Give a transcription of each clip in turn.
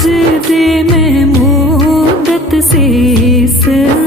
सजदे में मुद्दत से इस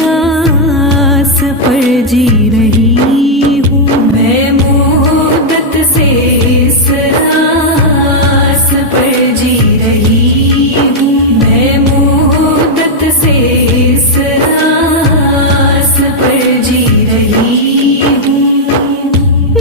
आस पर जी रही हूँ। मैं मुद्दत से इस आस पर जी रही हूँ। मैं मुद्दत से इस आस पर जी रही हूँ।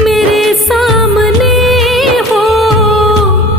मेरे सामने हो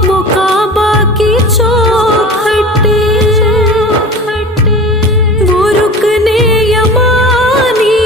वो काबा की चौखट, वो रुकने यमानी,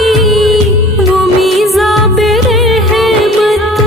वो मीज़ाबे रहमत।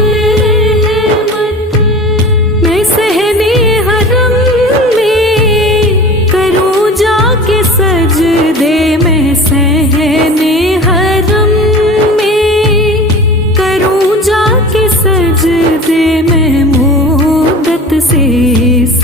मैं सहने हरम में करूँ जाके सजदे, मैं सहने हरम में करूँ जाके सजदे। मैं मुद्दत से इस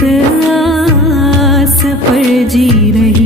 आस पर जी रही